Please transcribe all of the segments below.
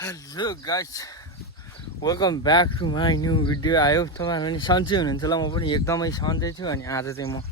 Hello guys, welcome back to my new video. आयो तपाईँहरू पनि सन्चै हुनुहुन्छ होला, म पनि एकदमै सन्चै छु। अनि आज चाहिँ म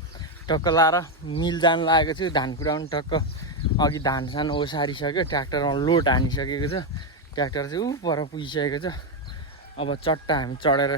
टक्क लाएर मिल जान लागेको छु। धान कुराउनु टक्क अघि धान सान ओसारिसक्यो, ट्र्याक्टरमा लोड हानिसकेको छ। ट्र्याक्टर चाहिँ ऊ पर पुगिसकेको छ। अब चट्टा हामी चढेर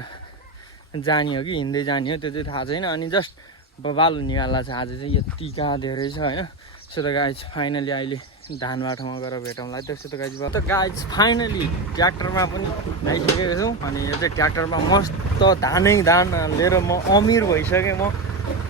जाने हो कि हिँड्दै जाने हो त्यो चाहिँ थाहा छैन। अनि जस्ट बबाल हुनेवाला छ आज चाहिँ, यत्तिका धेरै छ होइन। सो त गाइज फाइनली अहिले धान बाटोमा गएर भेटौँला। त्यसो त गाइज फाइनली ट्र्याक्टरमा पनि आइसकेको छौँ। अनि यो चाहिँ ट्र्याक्टरमा मस्त धानै धान लिएर म अमिर भइसकेँ, म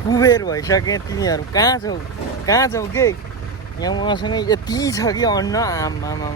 कुबेर भइसकेँ। तिमीहरू कहाँ छौ के? यहाँ मसँग यति छ कि अन्न आमामा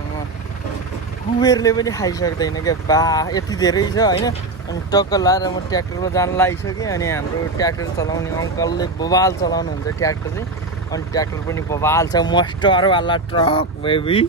कुबेरले पनि खाइसक्दैन क्या, बा यति धेरै छ होइन। अनि टक्क लाएर म ट्र्याक्टरमा जान लागिसकेँ। अनि हाम्रो ट्र्याक्टर चलाउने अङ्कलले बबाल चलाउनुहुन्छ ट्र्याक्टर चाहिँ। अनि ट्र्याक्टर पनि बबाल छ, मस्टरवाला ट्रक बेबी।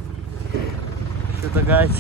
त्यो त गाइस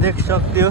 देख सक्थ्यो,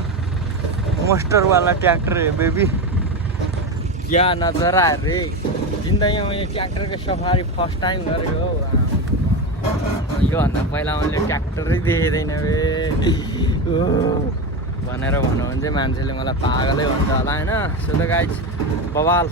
मस्टरवाला ट्र्याक्टर है बेबी। क्या नजरा रे, जिन्दगीमा यो ट्र्याक्टरको सफारी फर्स्ट टाइम गरेको हो। योभन्दा पहिला मैले ट्र्याक्टरै देखेदैन बे भनेर भन्नु भने चाहिँ मान्छेले मलाई पागलै भन्छ होला होइन। सो त गाइस बबाल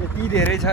यति धेरै छ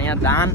यहाँ धान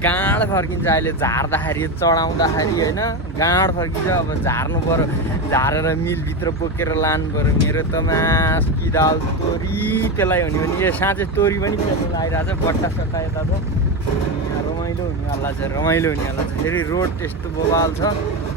गाँड फर्किन्छ। अहिले झार्दाखेरि चढाउँदाखेरि होइन गाँड फर्किन्छ। अब झार्नु पऱ्यो, झारेर मिलभित्र बोकेर लानु पऱ्यो। मेरो त मास कि दाल तोरी त्यसलाई हुने भने यो साँच्चै तोरी पनि खेल्नु लागिरहेको छ। बट्टा सट्टा यता त रमाइलो हुनेवाला छ। फेरि रोड त्यस्तो बबाल छ,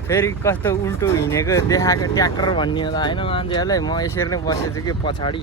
फेरि कस्तो उल्टो हिँडेको देखाएको ट्र्याक्टर भन्ने होला होइन मान्छेहरूलाई। म यसरी नै बसेछु कि पछाडि,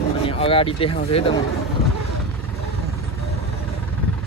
अनि अगाडि देखाउँछु है त म।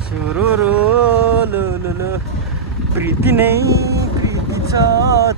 सुरुरु लो प्रीति नै प्रीति छ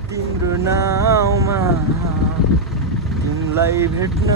तिम्रो नाउँमा, तिमीलाई भेट्न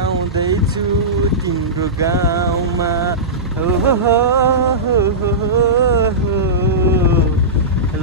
आउँदैछु तिम्रो गाउँमा।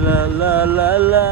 ला ला ला ला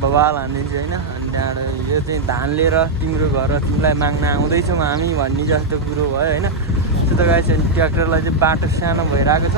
बबाल हानिदिन्छु होइन। अनि त्यहाँबाट यो चाहिँ धान लिएर तिम्रो घर तिमीलाई माग्न आउँदैछौँ हामी भन्ने जस्तो कुरो भयो होइन। त्यो त गाइस ट्र्याक्टरलाई चाहिँ बाटो सानो भइरहेको छ,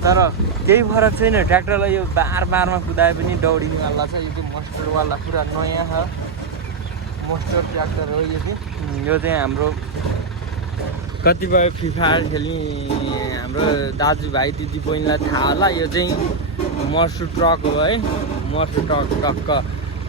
तर केही फरक छैन। ट्र्याक्टरलाई यो बारमा कुदाए पनि दौडिनेवाला छ। यो चाहिँ मस्टरवाला पुरा नयाँ छ, मस्टर ट्र्याक्टर हो यो चाहिँ। यो चाहिँ हाम्रो कतिपय फ्री फायर खेल्ने हाम्रो दाजुभाइ दिदी बहिनीलाई थाहा होला। यो चाहिँ मर्सु ट्रक हो है, मर्सु ट्रक टक्क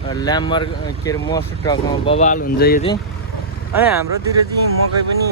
ल्याम्बर के अरे मर्सु ट्रकमा बबाल हुन्छ यो चाहिँ। अनि हाम्रोतिर चाहिँ मकै पनि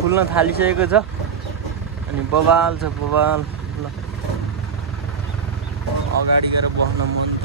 फुल्न थालिसकेको छ। अनि बबाल छ बबाल। ल अगाडि गएर बस्न मन त,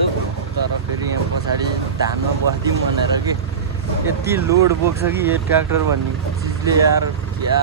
तर फेरि यहाँ पछाडि धानमा बस्दिउँ भनेर कि यति लोड बोक्छ कि यो ट्र्याक्टर भन्ने चिजले यार, क्या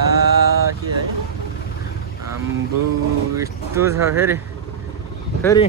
के है आम्बो यस्तो छ। फेरि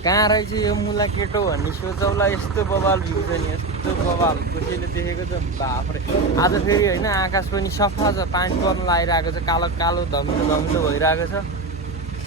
कहाँ रहेछ यो मुला केटो भन्ने सोचौला। यस्तो बबाल भ्यू छ नि, यस्तो बबाल कसैले देखेको छ बाफ्रे। आज फेरि होइन आकाश पनि सफा छ, पानी पर्न लागिरहेको छ, कालो कालो धमिलो भइरहेको छ।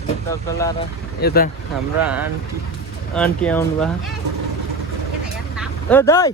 टक्क लाएर यता हाम्रो आन्टी आउनु भयो। ओ दाइ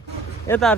यता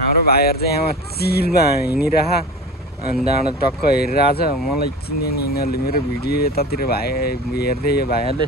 हाम्रो भाइहरू चाहिँ यहाँ चिलमा हिँडिरह। अनि त्यहाँबाट टक्क हेरिरहेछ। मलाई चिने नि यिनीहरूले, मेरो भिडियो यतातिर भाइ हेर्दै यो भाइहरूले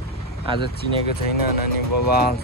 आज चिनेको छैन। अनि बबाल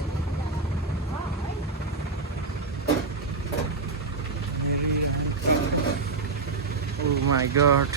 ओ माई गड,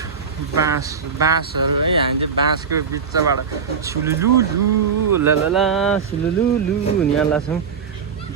बाँसहरू है। हामी चाहिँ बाँसको बिचबाट सुलुलुलु लला सुलुलुलु हुनेवाला छौँ।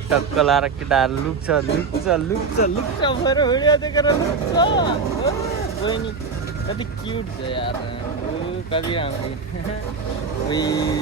टक्क लाएर केटाहरू लुक्छ भएर भिडियो देखेर लुक्छ। बहिनी कति क्युट छ यार, कति राम्रो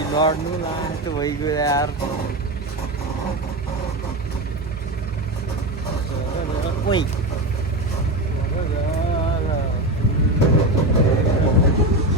लड्नु लाग्यो भइगयो यार।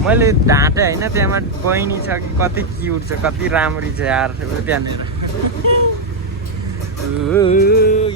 मैले ढाँटे होइन, त्यहाँमा बहिनी छ कि कति क्युट छ, कति राम्री छ यार त्यहाँनिर।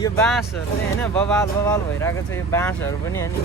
यो बाँसहरू चाहिँ होइन बबाल भइरहेको छ यो बाँसहरू पनि। अनि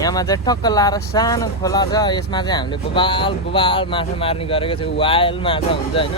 यहाँमा चाहिँ टक्क लाएर सानो खोला छ, यसमा चाहिँ हामीले बबाल माछा मार्ने गरेको छ। वाइल्ड माछा हुन्छ होइन,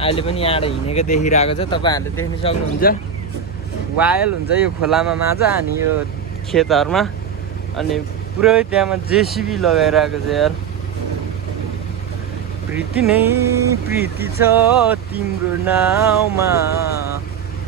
अहिले पनि यहाँ हिँडेको देखिरहेको छ, तपाईँहरूले देख्न सक्नुहुन्छ। वायल हुन्छ यो खोलामा माछा अनि यो खेतहरूमा अनि पुरै त्यहाँमा जेसिबी लगाइरहेको छ यार। प्रीति नै प्रीति छ तिम्रो नाउँमा,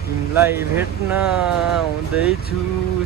तिमीलाई भेट्न आउँदैछु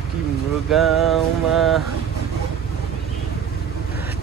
तिम्रो गाउँमा।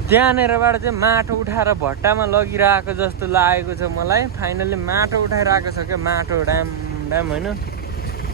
त्यहाँनिरबाट चाहिँ माटो उठाएर भट्टामा लगिरहेको जस्तो लागेको छ मलाई। फाइनली माटो उठाइरहेको छ क्या, माटो ड्याम ड्याम होइन।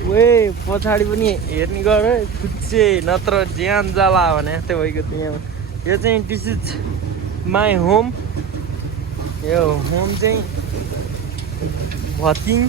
वे पछाडि पनि हेर्ने गर खुच्चे नत्र ज्यान जाला भने जस्तै भइगयो त्यहाँ। यो चाहिँ दिस इज माई होम। यो होम चाहिँ भत्किङ,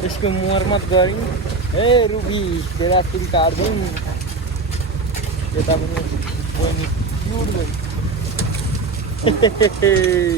त्यसको मर्मत गऱ्यौँ। ए रुबी बेलातिर काट्दै यता पनि बहिनी क्युट भयो।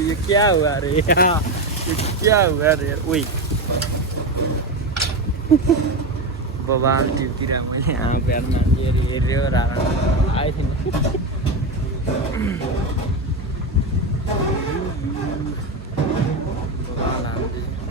ये क्या हुआ रे, ये क्या हुआ रे। ओइ बबाल टिपतिर मैले आँपेर मान्छेहरू हेऱ्यो रारा आएको थिएन।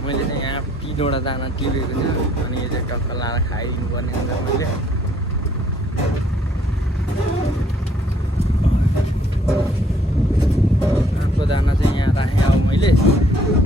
मैले चाहिँ यहाँ 3वटा दाना टिपेको छु अनि यो चाहिँ टक्क लाएर खाइदिनु पर्ने हुन्छ मैले। अर्को दाना चाहिँ यहाँ राखेँ अब मैले।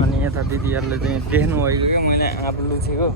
अनि यता दिदीहरूले चाहिँ देख्नु भएको क्या मैले आँप लुछेको।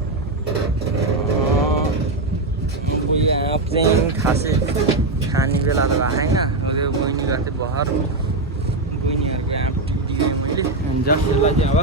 यो आँप चाहिँ खासै खाने बेला त राखेन। त्यो बहिनीको चाहिँ भर बहिनीहरूको आँप टिपिदिएँ मैले। अनि जसलाई चाहिँ अब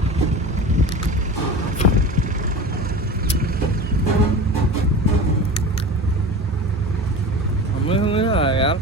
यार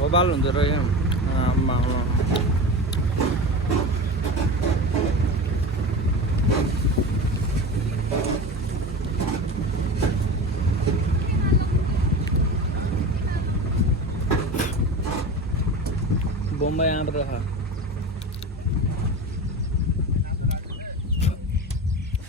बबाल हुन्छ रहेछ। बम्बई आँप रह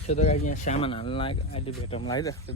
त्यो त गाडी यहाँ सामान हाल्नु लाग्यो। अहिले भेटौँ लाग्यो त्यो त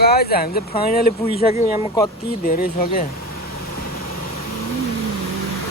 गाइज हामी चाहिँ फाइनली पुगिसक्यौँ। यहाँमा कति धेरै छ क्या।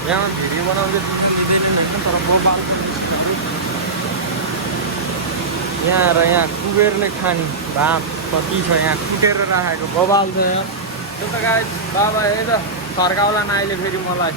यहाँ भिडियो बनाउँदै दिँदैन तर बबाल यहाँ र यहाँ कुबेरले खाने भात कति छ यहाँ कुटेर राखेको बबाल छ यहाँ। त्यो त गाइज बाबा है त फर्काउला नाइले फेरि मलाई।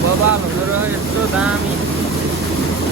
बबाल हुँदो रहेछ यस्तो दामी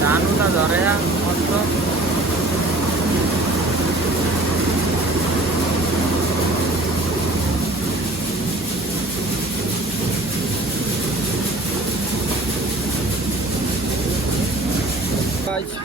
धान उता झरेर मस्त।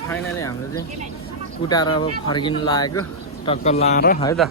फाइनली हाम्रो चाहिँ कुटाएर अब फर्किनु लागेको टक्क लाएर है त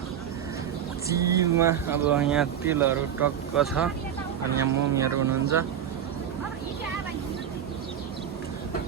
चिलमा। अब यहाँ तेलहरू टक्क छ अनि यहाँ मम्मीहरू हुनुहुन्छ।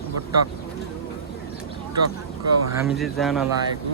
अब टक्क हामी चाहिँ जान लागेको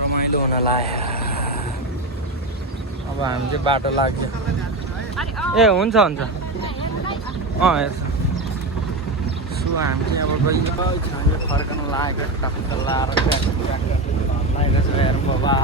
रमाइलो हुन लाग्यो। अब हामी चाहिँ बाटो लाग्छ। ए हुन्छ हुन्छ यस हामी चाहिँ अब कहिले हामी फर्कन लागेको टक्क लाएर लागेको छ हेर बाबा।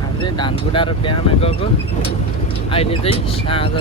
हामी चाहिँ धान कुटाएर बिहान गएको अहिले चाहिँ साँझ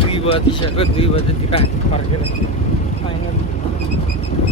2 बजिसक्यो। 2 बजेतिर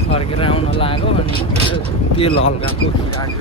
फर्केर आउन लाग्यो अनि तेल हल्का पोखिरहेको।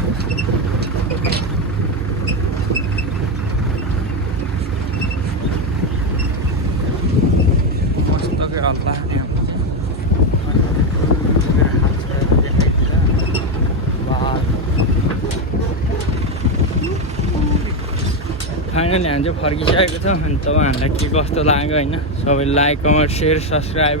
फाइनली हामी चाहिँ फर्किसकेको छौँ अनि तपाईँहरूलाई के कस्तो लाग्यो होइन सबैले लाइक कमेन्ट सेयर सब्सक्राइब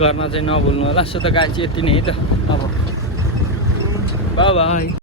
गर्न चाहिँ नभुल्नु होला। सो त गाइस यति नै है त अब बाई बाई।